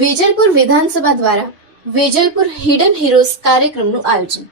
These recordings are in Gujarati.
વેજલપુર વિધાનસભા દ્વારા વેજલપુર હિડન હીરોઝ કાર્યક્રમનું આયોજન।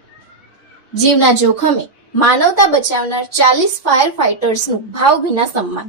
જીવના જોખમે માનવતા બચાવનાર 40 ફાયર ફાઇટર્સનું ભાવભીના સન્માન।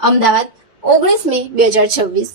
અમદાવાદ 19 મે 2026।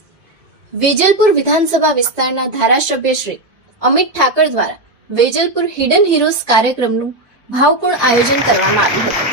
વેજલપુર વિધાનસભા વિસ્તારના ધારાસભ્ય શ્રી અમિત ઠાકર દ્વારા વેજલપુર હિડન હીરોઝ કાર્યક્રમનું ભાવપૂર્ણ આયોજન કરવામાં આવ્યું હતું,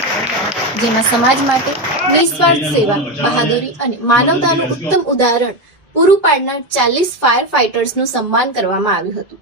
જેમાં સમાજ માટે નિસ્વાર્થ સેવા, બહાદુરી અને માનવતાનું ઉત્તમ ઉદાહરણ પૂરું પાડનાર 40 ફાયર ફાઇટર્સનું સન્માન કરવામાં આવ્યું હતું।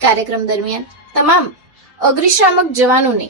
કાર્યક્રમ દરમિયાન તમામ અગ્નિશામક જવાનોને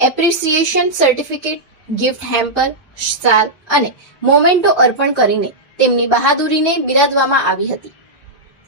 એપ્રિસિએશન સર્ટિફિકેટ, ગિફ્ટ હેમ્પર, શાલ અને મોમેન્ટો અર્પણ કરીને તેમની બહાદુરીને બિરાદવામાં આવી હતી।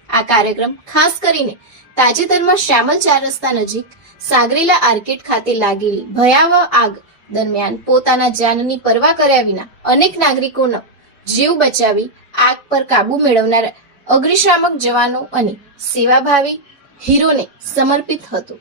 આ કાર્યક્રમ ખાસ કરીને તાજેતરમાં શ્યામલ 4 રસ્તા નજીક સાગરીલા આર્કેડ ખાતે લાગેલી ભયાવહ આગ દરમિયાન પોતાના જાનની પરવા કર્યા વિના અનેક નાગરિકોનો જીવ બચાવી આગ પર કાબુ મેળવનાર અગ્નિશામક જવાનો અને સેવાભાવી હીરોને સમર્પિત હતો।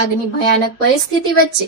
આગની ભયાનક પરિસ્થિતિ વચ્ચે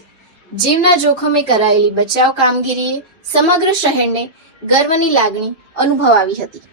જીવના જોખમે કરાયેલી બચાવ કામગીરીએ સમગ્ર શહેરને ગર્વની લાગણી અનુભવાવી હતી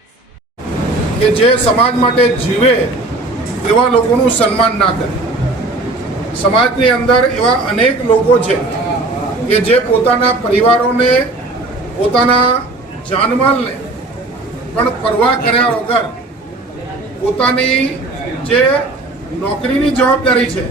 કે જે સમાજ માટે જીવે એવા લોકોનું સન્માન ના કરે। સમાજની અંદર એવા અનેક લોકો છે કે જે પોતાના પરિવારોને, પોતાના જાનમાલને પણ પરવા કર્યા વગર પોતાની જે નોકરીની જવાબદારી છે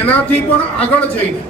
એનાથી પણ આગળ જઈને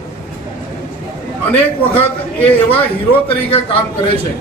અનેક વખત એ એવા હીરો તરીકે કામ કરે છે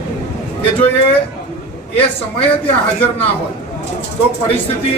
કે જો એ સમયે ત્યાં હાજર ના હોય તો પરિસ્થિતિ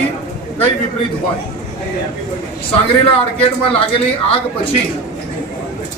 કઈ વિપરીત હોય। સાંગરીલા આર્કેડમાં લાગેલી આગ પછી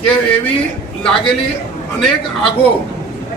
કે એવી લાગેલી અનેક આગો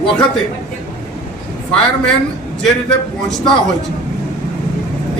વખતે ફાયરમેન જે રીતે પહોંચતા હોય છે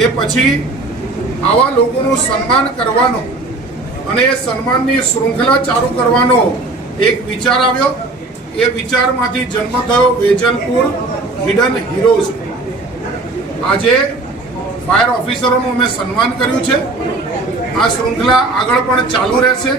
એ પછી આવા લોકોનું સન્માન કરવાનો અને એ સન્માનની શૃંખલા ચાલુ કરવાનો એક વિચાર આવ્યો। એ વિચારમાંથી જન્મ થયો વેજલપુર હિડન હીરોઝ। આજે ફાયર ઓફિસરોનું અમે સન્માન કર્યું છે। આ શૃંખલા આગળ પણ ચાલુ રહેશે।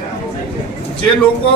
જે લોકો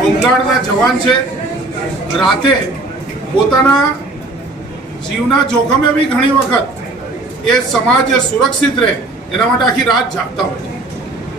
હોમગાર્ડના જવાન છે, રાતે પોતાના જીવના જોખમે બી ઘણી વખત એ સમાજ સુરક્ષિત રહે એના માટે આખી રાત જાગતા હોય છે।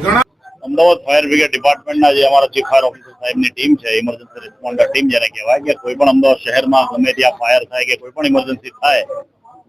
ઘણા અમદાવાદ ફાયર બ્રિગેડ ડિપાર્ટમેન્ટના જે અમારા ચીફ ફાયર ઓફિસર સાહેબની ટીમ છે, ઇમરજન્સી રિસ્પોન્ડર ટીમ જેને કહેવાય, કે કોઈ પણ અમદાવાદ શહેરમાં ગમે ત્યાં ફાયર થાય કે કોઈ પણ ઇમરજન્સી થાય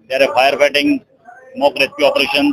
ત્યારે fire fighting, smoke rescue operation,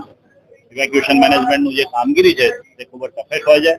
evacuation મેનેજમેન્ટનું જે કામગીરી છે તે ખૂબ જ ટફેસ્ટ હોય છે।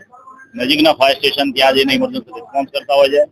નજીકના ફાયર સ્ટેશન ત્યાં જઈને ઇમરજન્સી રિસ્પોન્સ કરતા હોય છે।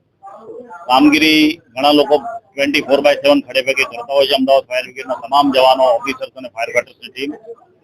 કામગીરી ઘણા લોકો 24/7 ખડે પગે કરતા હોય છે। અમદાવાદ ફાયર બ્રિગેડના તમામ જવાનો, ઓફિસર્સ અને ફાયર ફાઇટર્સની ટીમ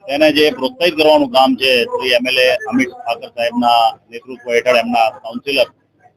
તેને જે પ્રોત્સાહિત કરવાનું કામ છે શ્રી MLA અમિત ઠાકર સાહેબના નેતૃત્વ હેઠળ એમના કાઉન્સિલર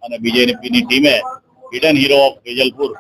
અને બીજેપીની ટીમે hidden hero of Vejalpur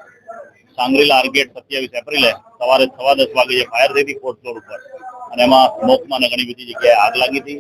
Shangrila arcade 27 એપ્રિલે સવારે 10:15 વાગે જે ફાયર થઈ હતી 4th ફ્લોર ઉપર, અને એમાં સ્મોકમાં અને ઘણી બધી જગ્યાએ આગ લાગી હતી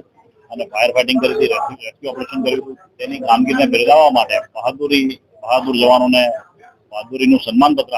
અને ફાયર ફાઇટિંગ કરી હતી, રેસ્ક્યુ ઓપરેશન કર્યું હતું। તેની કામગીરીને બિરદાવવા માટે બહાદુર જવાનોને બહાદુરીનું સન્માનપત્ર